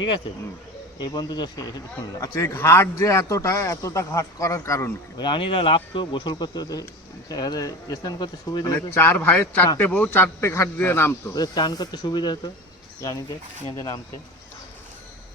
ঠিক আছে, এই পর্যন্ত যে শুনলাম। আচ্ছা, এই ঘাট যে এতটা ঘাট করার কারণ কি? রানীরা লাগতো গোসল করতে, ওদের স্নান করতে সুবিধা মানে হতো, 4 ভাইয়ের 4টে বউ 4টে ঘাট দিয়ে নামতো। ওদের চান করতে সুবিধা হতো রানীদের নিয়ে নামতে।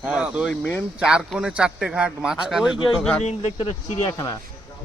হ্যাঁ, তো ওই মেন 4 কোণে 4টে ঘাট, আর মাঝখানে ওই যে দুটো ঘাট। লিঙ্ক দেখতে পাচ্ছ চিড়িয়াখানা,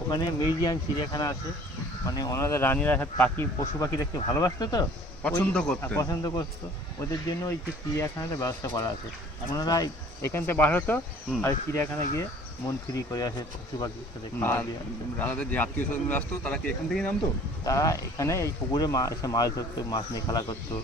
ওখানে মিউজিয়াম চিড়িয়াখানা আছে, মানে ওনাদের রানীরা সব পাখি পশু পাখি দেখতে ভালোবাসতো তো, পছন্দ করতেন। পছন্দ করতো, ওদের জন্য ওই যে চিড়িয়াখানার ব্যবস্থা করা আছে। ওনারা এখান থেকে বার হতো আর চিড়িয়াখানা গিয়ে মন ফ্রি করে আসে, পশু পাখি সাথে খাওয়া দিয়ে আসতো। রাজাদের যে আত্মীয় স্বজন আসতো তারা কি এখান থেকেই নামতো? তারা এখানে এই পুকুরে এসে মাছ ধরতো, মাছ নিয়ে খেলা করতো,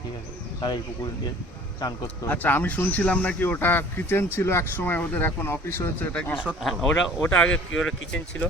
ঠিক আছে, তারা এই পুকুর দিয়ে চান করতো। আচ্ছা, আমি শুনছিলাম নাকি ওটা কিচেন ছিল এক সময় ওদের, এখন অফিস হয়েছে, এটা কি সত্য? হ্যাঁ, ওটা আগে ওটা কিচেন ছিল,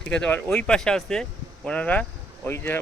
ঠিক আছে। আর ওই পাশে আসতে ওনারা ওই যে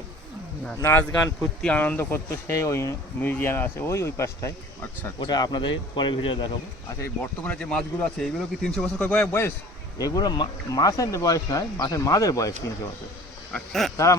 নাচ গান ফুর্তি আনন্দ করতো, সেই ওই মিউজিয়াম আছে ওই পাশটায়। আচ্ছা, ওটা আপনাদের পরে ভিডিও দেখাবো। আচ্ছা, এই বর্তমানে যে মাছগুলো আছে এগুলো কি 300 বছর করে বয়স? এগুলো মাছের বয়স নয়, মাছের মাদের বয়স 300 বছর। আচ্ছা। তারা